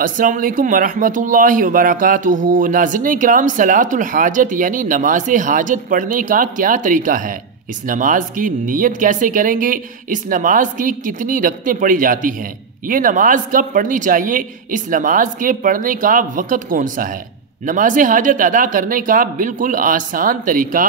السلام علیکم ورحمۃ اللہ وبرکاتہ۔ ناظرین کرام، صلاۃ الحاجت یعنی نماز حاجت پڑھنے کا کیا طریقہ ہے؟ اس نماز کی نیت کیسے کریں گے؟ اس نماز کی کتنی رکعتیں پڑھی جاتی ہیں؟ یہ نماز کب پڑھنی چاہیے؟ اس نماز کے پڑھنے کا وقت کون سا ہے؟ نماز حاجت ادا کرنے کا بالکل آسان طریقہ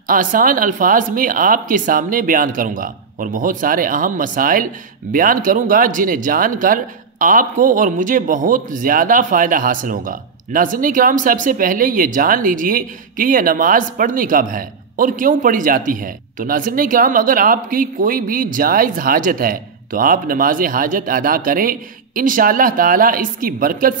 آسان الفاظ میں آپ کے سامنے بیان کروں گا، اور بہت سارے اہم مسائل بیان کروں گا جنہیں جان کر آپ کو اور مجھے بہت زیادہ فائدہ حاصل ہوگا۔ ناظرین کرام، سب سے پہلے یہ جان لیجئے کہ یہ نماز پڑھنی کب ہے اور کیوں پڑھی جاتی ہے۔ تو ناظرین کرام، اگر آپ کی کوئی بھی جائز حاجت ہے تو آپ نماز حاجت ادا کریں، انشاءاللہ تعالی اس کی برکت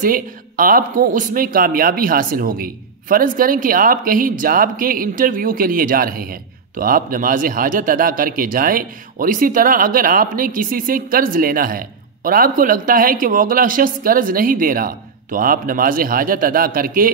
سے آپ کو اس میں کامیابی حاصل ہوگی۔ فرض کریں کہ آپ کہیں جاب کے انٹرویو کے لیے جا رہے ہیں تو آپ نماز حاجت ادا کر کے جائیں، اور اسی طرح اگر آپ نے کسی سے قرض لینا ہے اور آپ کو لگتا ہے کہ وہ اگلا شخص قرض نہیں دے رہا تو آپ نماز حاجت ادا کر کے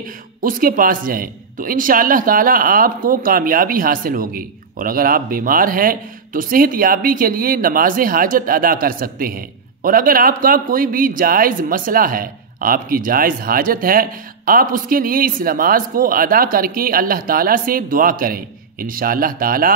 اس کے پاس جائیں تو انشاءاللہ تعالی آپ کو کامیابی حاصل ہوگی۔ اور اگر آپ بیمار ہیں تو صحت یابی کے لیے نماز حاجت ادا کر سکتے ہیں۔ اور اگر آپ کا کوئی بھی جائز مسئلہ ہے، آپ کی جائز حاجت ہے، آپ اس کے لیے اس نماز کو ادا کر کے اللہ تعالیٰ سے دعا کریں، انشاءاللہ تعالی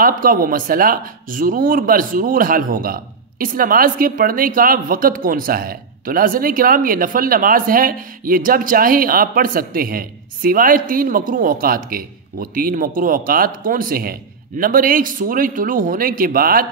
آپ کا وہ مسئلہ ضرور بر ضرور حل ہوگا۔ اس نماز کے پڑھنے کا وقت کون سا ہے؟ تو ناظرین کرام، یہ نفل نماز ہے، یہ جب چاہے آپ پڑھ سکتے ہیں سوائے 3 مکروہ اوقات کے۔ وہ 3 مکروہ اوقات کون سے ہیں؟ نمبر 1، سورج طلوع ہونے کے بعد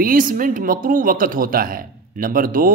20 منٹ مکروہ وقت ہوتا ہے۔ نمبر 2،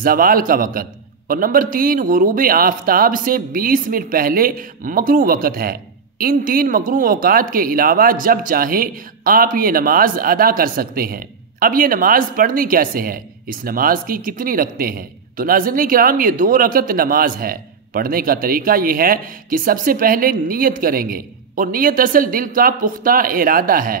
زوال کا وقت، اور نمبر 3، غروب آفتاب سے 20 منٹ پہلے مکروہ وقت ہے۔ ان 3 مکروہ اوقات کے علاوہ جب چاہیں آپ یہ نماز ادا کر سکتے ہیں۔ اب یہ نماز پڑھنی کیسے ہے؟ اس نماز کی کتنی رکعتیں ہیں؟ تو ناظرین کرام، یہ 2 رکعت نماز ہے۔ پڑھنے کا طریقہ یہ ہے کہ سب سے پہلے نیت کریں گے، اور نیت اصل دل کا پختہ ارادہ ہے۔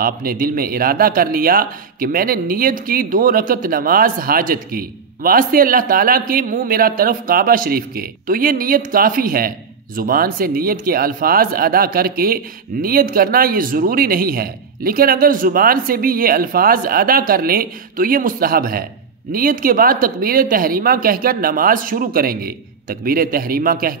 آپ نے دل میں ارادہ کر لیا کہ میں نے نیت کی 2 رکعت نماز حاجت کی، واسطے اللہ تعالیٰ کے منہ میرا طرف کعبہ شریف کے، تو یہ نیت کافی ہے۔ زبان سے نیت کے الفاظ ادا کر کے نیت کرنا یہ ضروری نہیں ہے، لیکن اگر زبان سے بھی یہ الفاظ ادا کر لیں تو یہ مستحب ہے۔ نیت کے بعد تکبیر تحریمہ کہہ کر نماز شروع کریں گے۔ تکبیر تحریمہ کہہ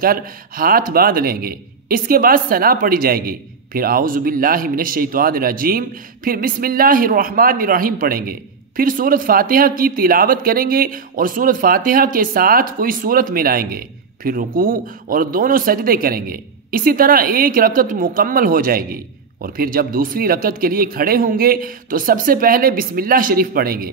کر ہاتھ باندھ لیں گے، اس کے بعد ثنا پڑھی جائے گی، پھر اعوذ باللہ من الشیطان الرجیم، پھر بسم اللہ الرحمن الرحیم پڑھیں گے، پھر سورۃ فاتحہ کی تلاوت کریں گے اور سورۃ فاتحہ کے ساتھ کوئی سورت ملائیں گے، پھر رکوع اور دونوں سجدے کریں گے۔ اسی طرح 1 رکعت مکمل ہو جائے گی، اور پھر جب دوسری رکعت کے لیے کھڑے ہوں گے تو سب سے پہلے بسم اللہ شریف پڑھیں گے،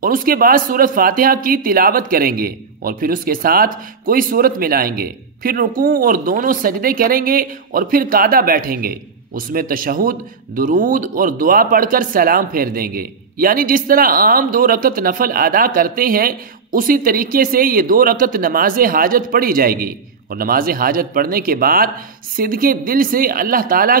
اور اس کے بعد سورۃ فاتحہ کی تلاوت کریں گے، اور پھر اس کے ساتھ کوئی سورت ملائیں گے، پھر رکوع اور دونوں سجدے کریں گے، اور پھر قعدہ بیٹھیں گے، اس میں تشہد، درود اور دعا پڑھ کر سلام پھیر دیں گے۔ یعنی جس طرح عام 2 رکعت نفل ادا کرتے ہیں اسی طریقے سے یہ 2 رکعت نماز حاجت پڑھی جائے گی، اور نماز حاجت پڑھنے کے بعد صدقے دل سے اللہ تعالیٰ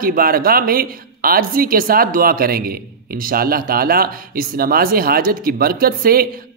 کی بارگاہ میں عاجزی کے ساتھ دعا کریں گے۔ انشاءاللہ تعالیٰ اس نماز حاجت کی برکت سے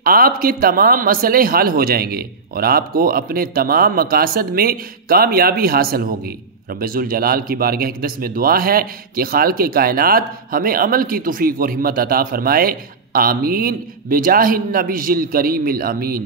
آپ کے تمام مسئلے حل ہو جائیں گے، اور آپ کو اپنے تمام مقاصد میں کامیابی حاصل ہوگی۔ رب ذوالجلال کی بارگاہ اقدس میں دعا ہے کہ خالق کائنات ہمیں عمل کی توفیق اور ہمت عطا فرمائے، آمین، بجاہ النبی الکریم الامین۔